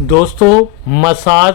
दोस्तों, मसाज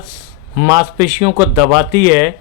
मांसपेशियों को दबाती है,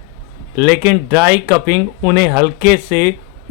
लेकिन ड्राई कपिंग उन्हें हल्के से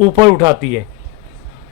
ऊपर उठाती है।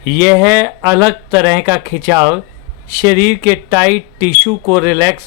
यह अलग तरह का खिंचाव शरीर के टाइट टिश्यू को रिलैक्स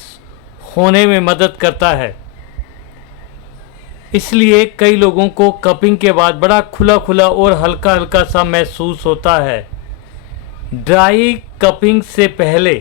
होने में मदद करता है। इसलिए कई लोगों को कपिंग के बाद बड़ा खुला खुला और हल्का हल्का सा महसूस होता है। ड्राई कपिंग से पहले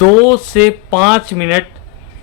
2 से 5 मिनट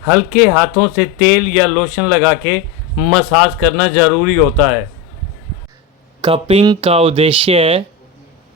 हल्के हाथों से तेल या लोशन लगा के मसाज करना ज़रूरी होता है। कपिंग का उद्देश्य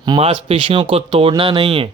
मांसपेशियों को तोड़ना नहीं है,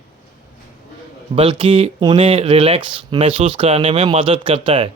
बल्कि उन्हें रिलैक्स महसूस कराने में मदद करता है।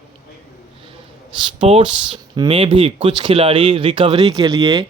स्पोर्ट्स में भी कुछ खिलाड़ी रिकवरी के लिए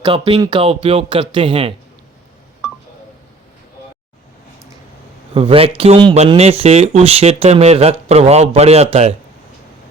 कपिंग का उपयोग करते हैं। वैक्यूम बनने से उस क्षेत्र में रक्त प्रवाह बढ़ जाता है,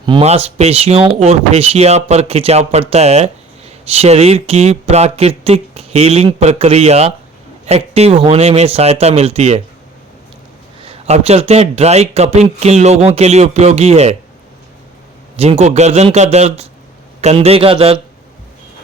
मांसपेशियों और फेशिया पर खिंचाव पड़ता है, शरीर की प्राकृतिक हीलिंग प्रक्रिया एक्टिव होने में सहायता मिलती है। अब चलते हैं ड्राई कपिंग किन लोगों के लिए उपयोगी है। जिनको गर्दन का दर्द, कंधे का दर्द,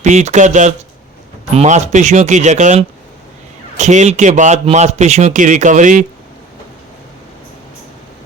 पीठ का दर्द, मांसपेशियों की जकड़न, खेल के बाद मांसपेशियों की रिकवरी,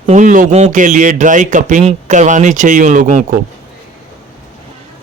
उन लोगों के लिए ड्राई कपिंग करवानी चाहिए। उन लोगों को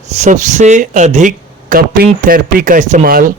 सबसे अधिक कपिंग थेरेपी का इस्तेमाल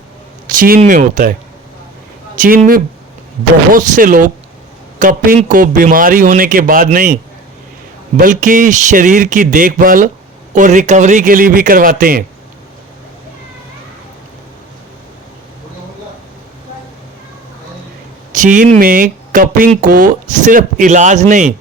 चीन में होता है। चीन में बहुत से लोग कपिंग को बीमारी होने के बाद नहीं, बल्कि शरीर की देखभाल और रिकवरी के लिए भी करवाते हैं। चीन में कपिंग को सिर्फ इलाज नहीं,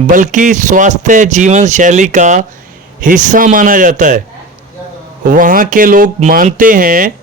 बल्कि स्वास्थ्य जीवन शैली का हिस्सा माना जाता है। वहाँ के लोग मानते हैं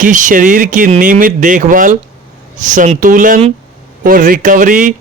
कि शरीर की नियमित देखभाल, संतुलन और रिकवरी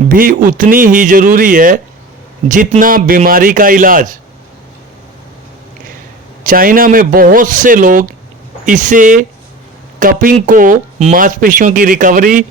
भी उतनी ही ज़रूरी है जितना बीमारी का इलाज। चाइना में बहुत से लोग इसे कपिंग को मांसपेशियों की रिकवरी,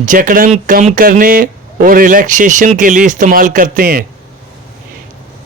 जकड़न कम करने और रिलैक्सेशन के लिए इस्तेमाल करते हैं।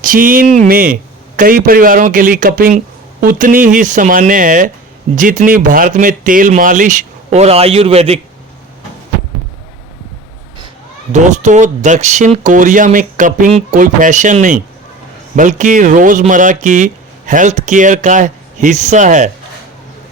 चीन में कई परिवारों के लिए कपिंग उतनी ही सामान्य है जितनी भारत में तेल मालिश और आयुर्वेदिक। दोस्तों, दक्षिण कोरिया में कपिंग कोई फैशन नहीं, बल्कि रोज़मर्रा की हेल्थ केयर का हिस्सा है।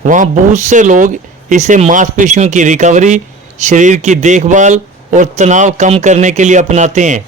वहाँ बहुत से लोग इसे मांसपेशियों की रिकवरी, शरीर की देखभाल और तनाव कम करने के लिए अपनाते हैं।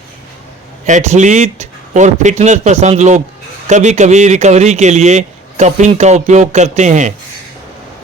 एथलीट और फिटनेस पसंद लोग कभी कभी रिकवरी के लिए कपिंग का उपयोग करते हैं,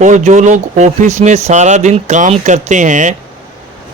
और जो लोग ऑफिस में सारा दिन काम करते हैं,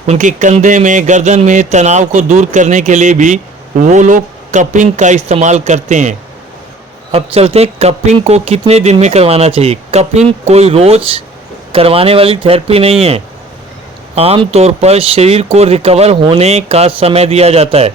उनके कंधे में, गर्दन में तनाव को दूर करने के लिए भी वो लोग कपिंग का इस्तेमाल करते हैं। अब चलते हैं कपिंग को कितने दिन में करवाना चाहिए। कपिंग कोई रोज़ करवाने वाली थेरेपी नहीं है। आमतौर पर शरीर को रिकवर होने का समय दिया जाता है।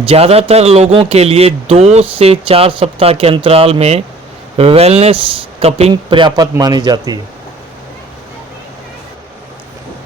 ज़्यादातर लोगों के लिए 2 से 4 सप्ताह के अंतराल में वेलनेस कपिंग पर्याप्त मानी जाती है।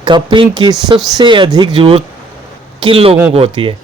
कपिंग की सबसे अधिक ज़रूरत किन लोगों को होती है?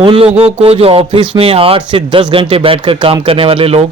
उन लोगों को जो ऑफिस में 8 से 10 घंटे बैठकर काम करने वाले लोग,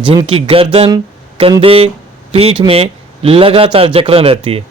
जिनकी गर्दन, कंधे, पीठ में लगातार जकड़न रहती है,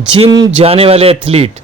जिम जाने वाले एथलीट,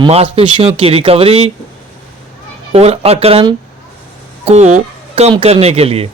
मांसपेशियों की रिकवरी और अकड़न को कम करने के लिए,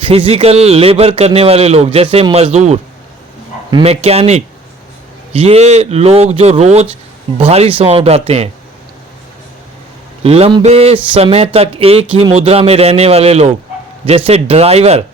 फिजिकल लेबर करने वाले लोग जैसे मजदूर, मैकेनिक, ये लोग जो रोज़ भारी सामान उठाते हैं, लंबे समय तक एक ही मुद्रा में रहने वाले लोग जैसे ड्राइवर,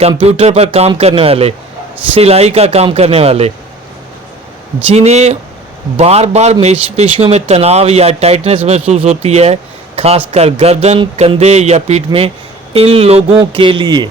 कंप्यूटर पर काम करने वाले, सिलाई का काम करने वाले, जिन्हें बार बार मांसपेशियों में तनाव या टाइटनेस महसूस होती है, खासकर गर्दन, कंधे या पीठ में, इन लोगों के लिए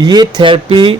ये थेरेपी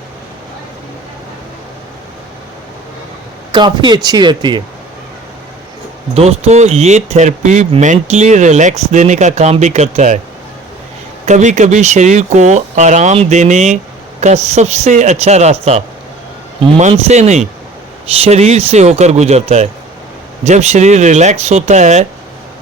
काफ़ी अच्छी रहती है। दोस्तों, ये थेरेपी मेंटली रिलैक्स देने का काम भी करता है। कभी कभी शरीर को आराम देने का सबसे अच्छा रास्ता मन से नहीं, शरीर से होकर गुजरता है। जब शरीर रिलैक्स होता है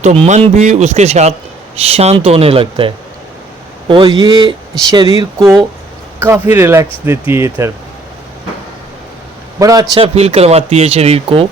तो मन भी उसके साथ शांत होने लगता है, और ये शरीर को काफ़ी रिलैक्स देती है। ये थेरेपी बड़ा अच्छा फील करवाती है शरीर को,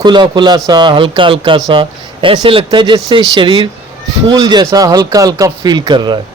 खुला खुला सा, हल्का हल्का सा, ऐसे लगता है जैसे शरीर फूल जैसा हल्का हल्का फील कर रहा है।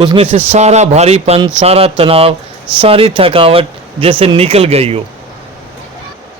उसमें से सारा भारीपन, सारा तनाव, सारी थकावट जैसे निकल गई हो।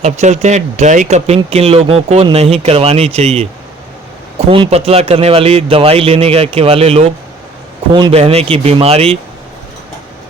अब चलते हैं ड्राई कपिंग किन लोगों को नहीं करवानी चाहिए। खून पतला करने वाली दवाई लेने के वाले लोग, खून बहने की बीमारी,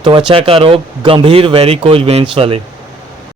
त्वचा का रोग, गंभीर वेरिकोज वेन्स वाले।